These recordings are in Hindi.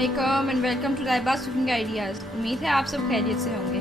अस्सलामुअलैकुम and welcome to Laiba's cooking ideas. उम्मीद है आप सब खैरियत से होंगे।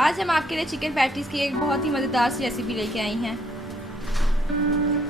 आज हम आपके लिए चिकन पैटीज़ की एक बहुत ही मज़ेदार सी रेसिपी लेके आई हैं।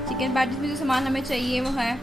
चिकन पैटीज़ में जो सामान हमें चाहिए वो है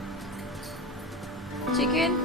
चिकन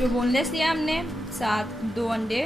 जो बोनलेस लिया हमने, साथ 2 अंडे,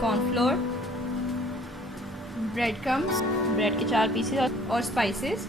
कॉर्नफ्लोर, ब्रेड क्रम्स, ब्रेड के 4 पीसेस और स्पाइसेस,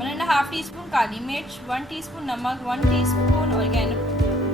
1.5 टीस्पून काली मिर्च, 1 टीस्पून नमक, 1 teaspoon oregano,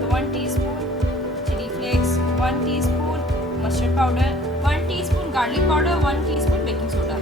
1 teaspoon chili flakes, 1 teaspoon mustard powder, 1 teaspoon garlic powder, 1 teaspoon baking soda.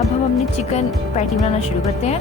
अब हम अपनी चिकन पैटी बनाना शुरू करते हैं।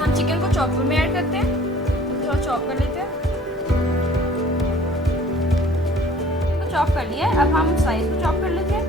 हम चिकन को चॉपर में ऐड करते हैं, थोड़ा चॉप कर लेते हैं। तो चॉप कर लिया है, अब हम स्लाइस को चॉप कर लेते हैं।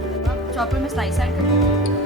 चॉपर में स्लाइस ऐड करते हैं।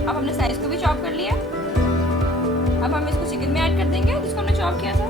अब हमने स्लाइस को भी चॉप कर लिया। अब हम इसको चिकन में ऐड कर देंगे जिसको हमने चॉप किया था।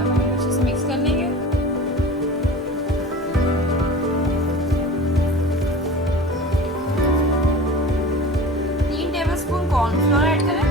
अब हम अच्छे से मिक्स कर लेंगे। तीन टेबलस्पून कॉर्नफ्लोर ऐड करें।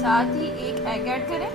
साथ ही एक एग ऐड करें।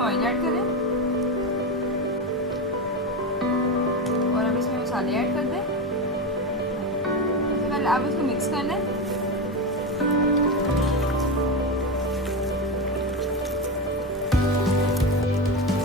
ऑयल ऐड करें और अब इसमें मसाले ऐड कर दें। सबसे पहले आप इसको मिक्स कर लें।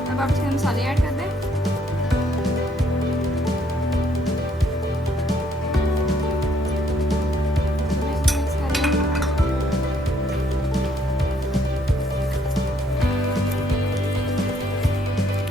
अब आप इसमें मसाले ऐड कर दें।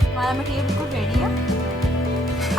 हमारा मटेरियल बिल्कुल रेडी है।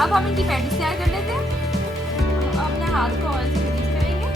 अब हम इनकी पैटीज तैयार कर लेते हैं। अब अपने हाथ को ऑयल से ग्रीस करेंगे।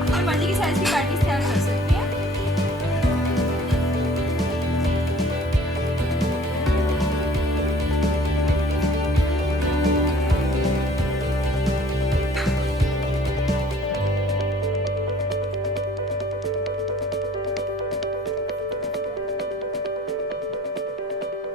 अपने मर्जी की साइज की पैटीज तैयार कर सकते हैं।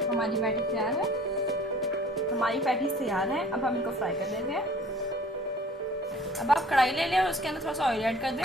हमारी पैटीज तैयार है। हमारी पैटीज तैयार है। अब हम इनको फ्राई कर लेते हैं। अब आप कढ़ाई ले लें और उसके अंदर थोड़ा सा ऑयल ऐड कर दें।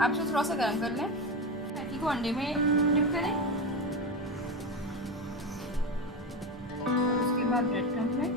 आप इसे थोड़ा सा गर्म कर लें। पैटी को अंडे में डिप करें। उसके बाद ब्रेड क्रम्स में,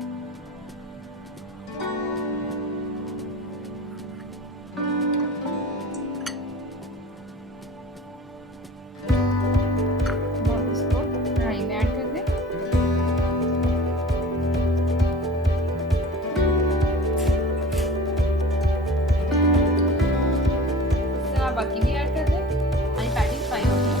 बाकी भी ऐड कर दें। हमारी पैटीज फ्राई हो गई है।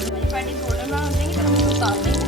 हमारी पैटीज गोल्डन ब्राउन हो जाएंगी तो हम इनको उतार देंगे।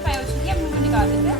फ्राई हो चुकी है, हम इनको निकाल देते हैं।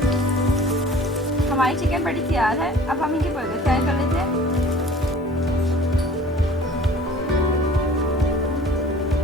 हमारी चिकन पैटी तैयार है। अब हम इनके बर्गर तैयार कर लेते हैं।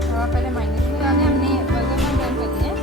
थोड़ा पहले माइनस में डालें। हमने बर्गर में गर्म कर दिए हैं।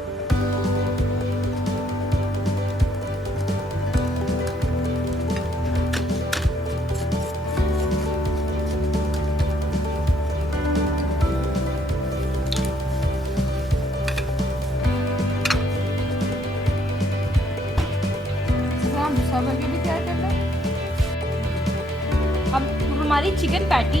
हमारी चिकन पैटी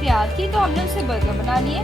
तैयार थी, तो हमने उससे बर्गर बना लिए।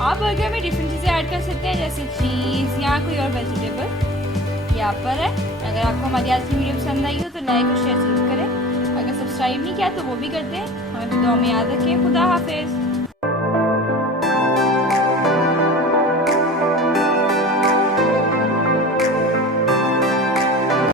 आप बर्गर में डिफरेंट चीज़ें ऐड कर सकते हैं, जैसे चीज़ या कोई और वेजिटेबल यहाँ पर है। अगर आपको हमारी आज की वीडियो पसंद आई हो तो लाइक और शेयर जरूर करें। अगर सब्सक्राइब नहीं किया तो वो भी कर दें। हमें दुआ में याद रखें। खुदा हाफिज़।